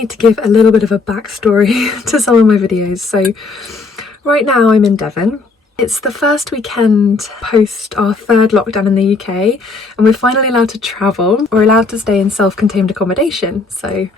need to give a little bit of a backstory to some of my videos. So right now I'm in Devon. It's the first weekend post our third lockdown in the UK, and we're finally allowed to travel. We're allowed to stay in self-contained accommodation, so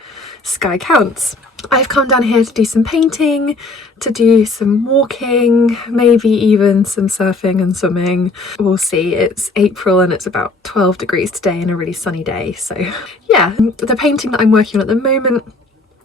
Skye counts. I've come down here to do some painting, to do some walking, maybe even some surfing and swimming. We'll see. It's April and it's about 12 degrees today and a really sunny day. So yeah, the painting that I'm working on at the moment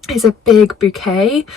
is a big bouquet.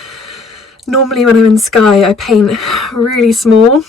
Normally when I'm in Skye, I paint really small,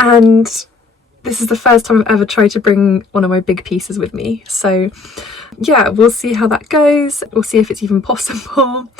and this is the first time I've ever tried to bring one of my big pieces with me. So yeah, we'll see how that goes. We'll see if it's even possible.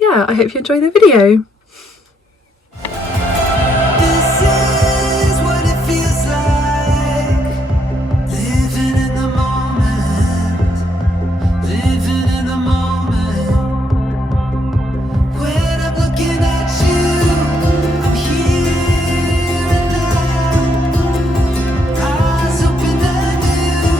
Yeah, I hope you enjoy the video.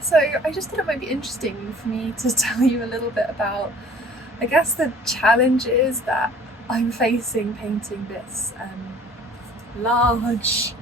So I just thought it might be interesting for me to tell you a little bit about, I guess, the challenges that I'm facing painting this large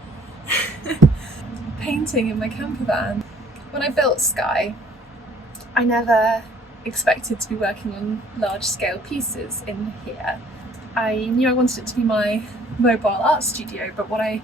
painting in my camper van. When I built Skye, I never expected to be working on large scale pieces in here. I knew I wanted it to be my mobile art studio, but what I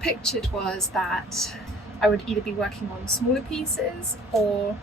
pictured was that I would either be working on smaller pieces or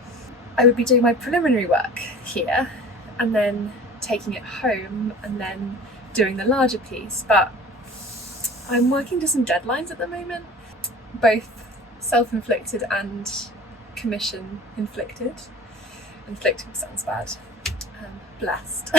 I would be doing my preliminary work here and then taking it home and then doing the larger piece. But I'm working to some deadlines at the moment, both self-inflicted and commission inflicted. Inflicted sounds bad. Blessed.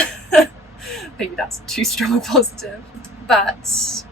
Maybe that's too strong a positive. But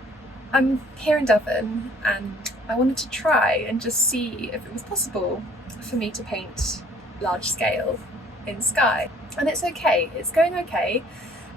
I'm here in Devon and I wanted to try and just see if it was possible for me to paint large scale in Skye. And it's okay, it's going okay,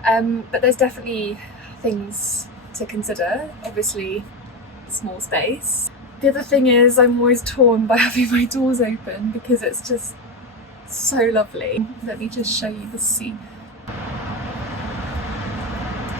but there's definitely things to consider. Obviously, small space. The other thing is I'm always torn by having my doors open because it's just so lovely. Let me just show you the sea.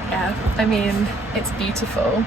Yeah, I mean, it's beautiful.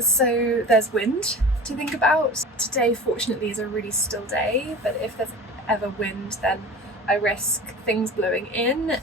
So there's wind to think about. Today fortunately is a really still day, but if there's ever wind then I risk things blowing in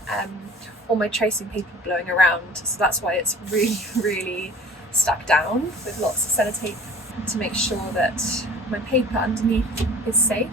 or my tracing paper blowing around, so that's why it's really stuck down with lots of sellotape to make sure that my paper underneath is safe.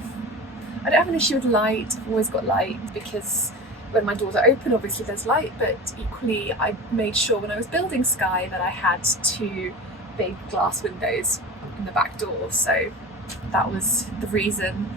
I don't have an issue with light. I've always got light because when my doors are open obviously there's light, but equally I made sure when I was building Skye that I had 2 big glass windows in the back door, so that was the reason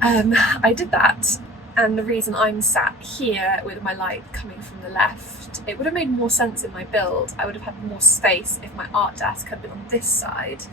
I did that. And the reason I'm sat here with my light coming from the left, it would have made more sense in my build. I would have had more space if my art desk had been on this side,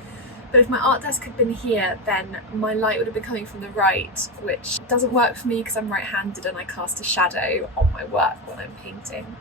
but if my art desk had been here then my light would have been coming from the right, which doesn't work for me because I'm right-handed and I cast a shadow on my work when I'm painting.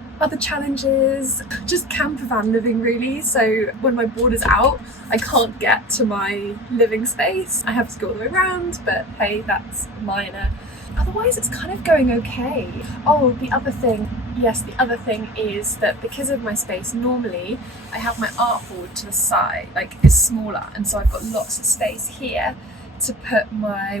Other challenges, just camper van living really. So when my board is out, I can't get to my living space. I have to go all the way around, but hey, that's minor. Otherwise, it's kind of going okay. Oh, the other thing is that because of my space, normally I have my artboard to the side, like it's smaller, and so I've got lots of space here to put my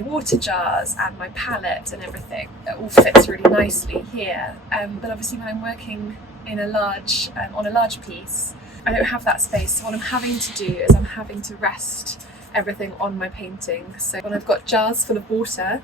water jars and my palette and everything. It all fits really nicely here. But obviously when I'm working in a large, on a large piece, I don't have that space. So what I'm having to do is I'm having to rest everything on my painting. So when I've got jars full of water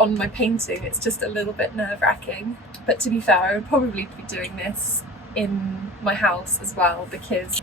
on my painting, it's just a little bit nerve-wracking. But to be fair, I would probably be doing this in my house as well, because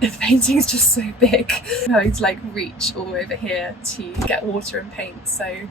the painting is just so big. I'm having to like reach all over here to get water and paint. So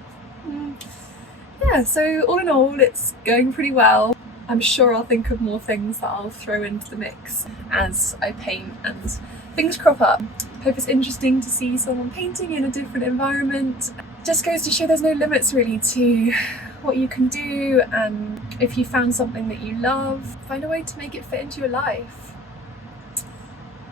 yeah, so all in all, it's going pretty well. I'm sure I'll think of more things that I'll throw into the mix as I paint and things crop up. Hope it's interesting to see someone painting in a different environment. Just goes to show there's no limits really to what you can do, and if you found something that you love, find a way to make it fit into your life.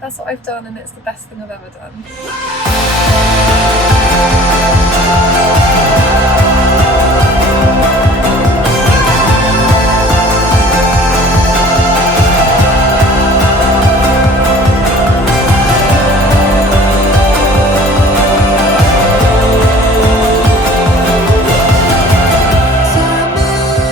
That's what I've done, and it's the best thing I've ever done.